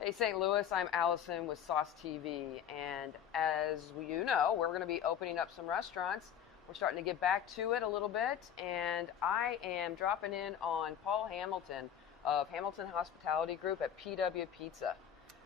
Hey St. Louis, I'm Allison with SauceTV, and as you know, we're going to be opening up some restaurants. We're starting to get back to it a little bit, and I am dropping in on Paul Hamilton of Hamilton Hospitality Group at PW Pizza.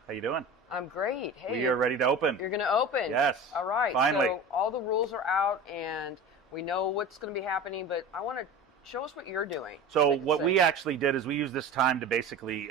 How you doing? I'm great. Hey, We are ready to open. You're going to open? Yes. All right. Finally. So all the rules are out, and we know what's going to be happening, but I want to show us what you're doing. So what we actually did is we used this time to basically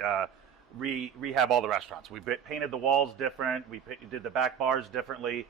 rehab all the restaurants. We painted the walls different. We did the back bars differently.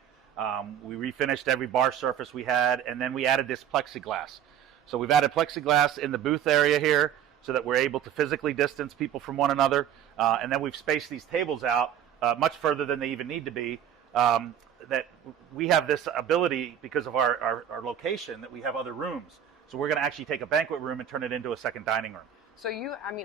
We refinished every bar surface we had, and then we added this plexiglass. So we've added plexiglass in the booth area here so that we're able to physically distance people from one another. And then we've spaced these tables out much further than they even need to be. That we have this ability, because of our location, that we have other rooms. So we're going to actually take a banquet room and turn it into a second dining room. So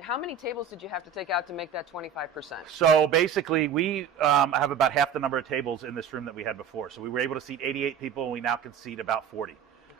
how many tables did you have to take out to make that 25%? So basically, we have about half the number of tables in this room that we had before. So we were able to seat 88 people, and we now can seat about 40.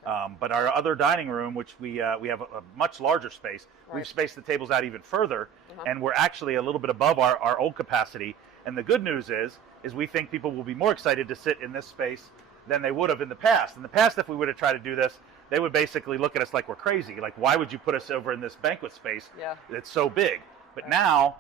Okay. But our other dining room, which we have a much larger space, right. We've spaced the tables out even further, and we're actually a little bit above our old capacity. And the good news is we think people will be more excited to sit in this space than they would have in the past. In the past, if we would have tried to do this, they would basically look at us like we're crazy. Like, why would you put us over in this banquet space that's so big? But now,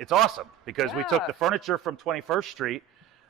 it's awesome, because we took the furniture from 21st Street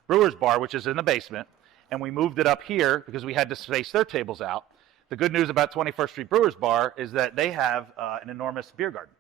Brewers Bar, which is in the basement, and we moved it up here because we had to space their tables out. The good news about 21st Street Brewers Bar is that they have an enormous beer garden.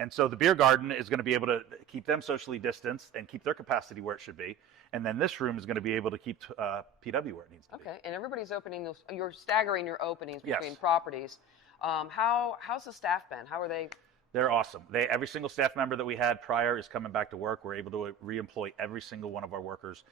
And so the beer garden is going to be able to keep them socially distanced and keep their capacity where it should be. And then this room is going to be able to keep PW where it needs to be. Okay, and everybody's opening those. You're staggering your openings between properties. How's the staff been? How are they? They're awesome. Every single staff member that we had prior is coming back to work. We're able to re-employ every single one of our workers.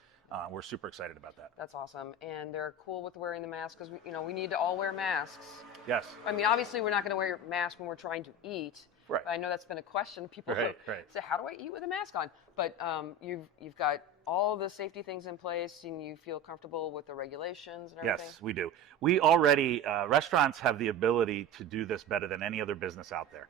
We're super excited about that. That's awesome. And they're cool with wearing the mask, because we need to all wear masks. Yes. I mean, obviously, we're not going to wear masks when we're trying to eat. Right. I know that's been a question. People right. say, how do I eat with a mask on? But you've got all the safety things in place, and you feel comfortable with the regulations and everything? Yes, we do. We already, restaurants have the ability to do this better than any other business out there.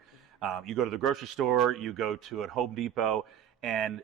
You go to the grocery store, you go to a Home Depot, and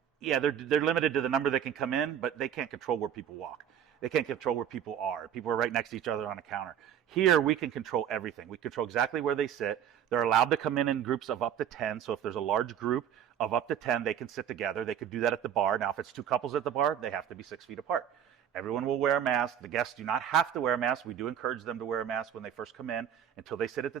they're limited to the number that can come in, but they can't control where people walk. They can't control where people are. People are right next to each other on a counter. Here, we can control everything. We control exactly where they sit. They're allowed to come in groups of up to 10. So if there's a large group of up to 10, they can sit together. They could do that at the bar. Now, if it's two couples at the bar, they have to be 6 feet apart. Everyone will wear a mask. The guests do not have to wear a mask. We do encourage them to wear a mask when they first come in until they sit at the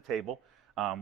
table.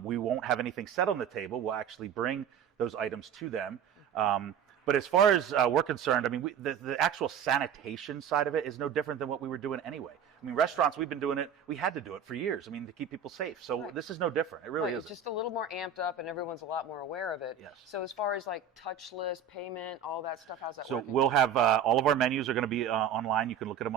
We won't have anything set on the table. We'll actually bring those items to them. But as far as we're concerned, I mean, the actual sanitation side of it is no different than what we were doing anyway. I mean, restaurants, we've been doing it. We had to do it for years. I mean, to keep people safe. So this is no different. It really is. It's just a little more amped up, and everyone's a lot more aware of it. Yes. So as far as like touchless payment, all that stuff, how's that working? So we'll have all of our menus are going to be online. You can look at them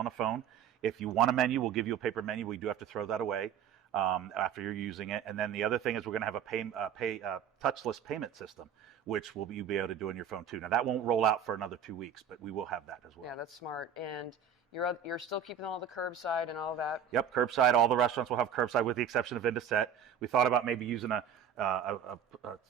on a phone. If you want a menu, we'll give you a paper menu. We do have to throw that away after you're using it. And then the other thing is we're going to have a touchless payment system, which you'll be able to do on your phone too. Now that won't roll out for another 2 weeks, but we will have that as well. Yeah, that's smart. And you're still keeping all the curbside and all that? Yep, curbside. All the restaurants will have curbside with the exception of Vindiset. We thought about maybe using a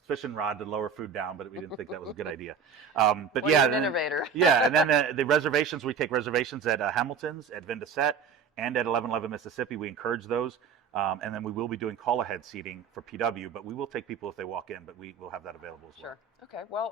fishing rod to lower food down, but we didn't think that was a good idea. But you're an innovator. Yeah, and then the reservations, we take reservations at Hamilton's, at Vindiset, and at 1111 Mississippi. We encourage those. And then we will be doing call-ahead seating for PW, but we will take people if they walk in, but we will have that available as well. Sure. Okay. Well,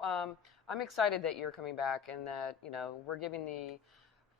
I'm excited that you're coming back, and that, we're giving the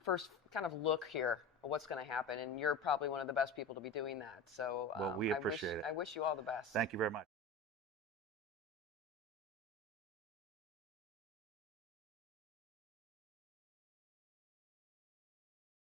first kind of look here of what's going to happen, and you're probably one of the best people to be doing that. So well, we appreciate it. I wish you all the best. Thank you very much.